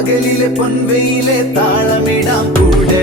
പകലിലെ പൊൻവെയിലെ താളമിടാം കൂടെ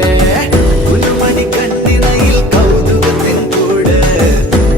പുതുമണി കണ്ണിനയിൽ കൗതുകത്തിൻ കൂടെ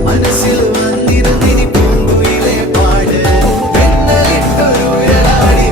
മനസ്സിൽ വന്നിരുന്നിനി പൂങ്കുയിലെ പാട് പെണ്ണലിട്ടൊരുരാടി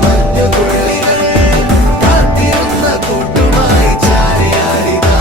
മഞ്ഞുകുള്ളികൾ കാത്തിരുന്ന കൂട്ടുമായി ചാരിയാടിതാ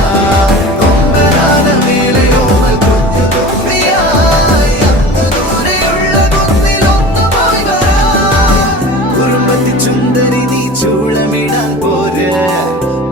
കൊമ്പനാന മേളയോമൽ കുഞ്ഞു തുമ്പിയായി അന്ന് ദൂരെയുള്ള കുന്നിലൊന്നുമായി വരാം കുറുമ്പത്തി ചുന്ദരി നീ ചൂളമിടാൻ പോരെ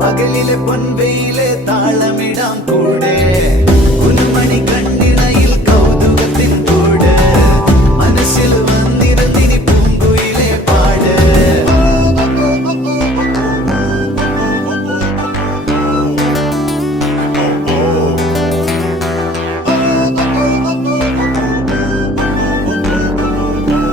പകലിലെ പൊൻവെയിലെ താളമിടാം കൂടെ